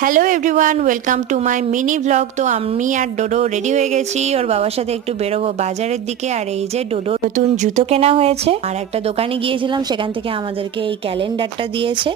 Hello everyone, welcome to my mini blog. তো আমি আর Dodo ready হয়ে গেছি ওর বাবার সাথে একটু বেরোবো বাজারের দিকে। আর এই যে ডোডো নতুন জুতো কেনা হয়েছে, আর একটা দোকানে গিয়েছিলাম, সেখান থেকে আমাদেরকে এই ক্যালেন্ডারটা দিয়েছে।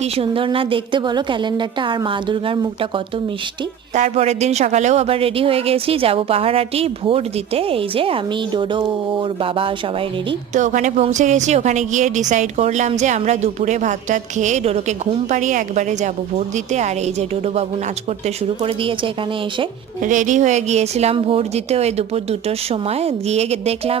কি সুন্দর না দেখতে বলো ক্যালেন্ডারটা, আর মা দুর্গার মুখটা কত মিষ্টি। তারপরের দিন সকালেও আবার রেডি হয়ে গেছি, যাব পাহাড়াটি ভোট দিতে। এই যে আমি, ডোডো, ওর বাবা সবাই রেডি। তো ওখানে পৌঁছে গেছি। ওখানে গিয়ে ডিসাইড করলাম যে আমরা দুপুরে ভাত টাত খেয়ে ডোডোকে ঘুম পাড়িয়ে একবারে যাব ভোট দিতে। আর এই যে ডোডো বাবু নাচ করতে শুরু করে দিয়েছে এখানে এসে। রেডি হয়ে গিয়েছিলাম ভোট দিতে ওই দুপুর 2টোর সময়। গিয়ে দেখলাম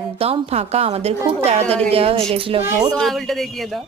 একদম ফাঁকা, আমাদের খুব তাড়াতাড়ি দেওয়া হয়ে গেছিল ভোট। উল্টো দেখিয়ে দাও।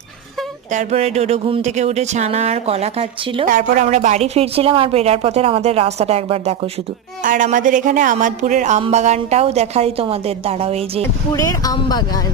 তারপরে ডোডো ঘুম থেকে উঠে ছানা আর কলা খাচ্ছিল। তারপর আমরা বাড়ি ফিরছিলাম, আর ফেরার পথের আমাদের রাস্তাটা একবার দেখো শুধু। আর আমাদের এখানে আমাদপুরের আম বাগানটাও দেখাই তোমাদের, দাঁড়াও। এই যে পুরের আম বাগান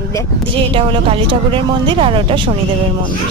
যে এটা হলো কালী ঠাকুরের মন্দির, আর ওটা শনিদেবের মন্দির।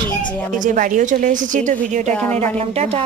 এই যে বাড়িও চলে এসেছি। তো ভিডিওটা এখানে রাখলাম, টাটা।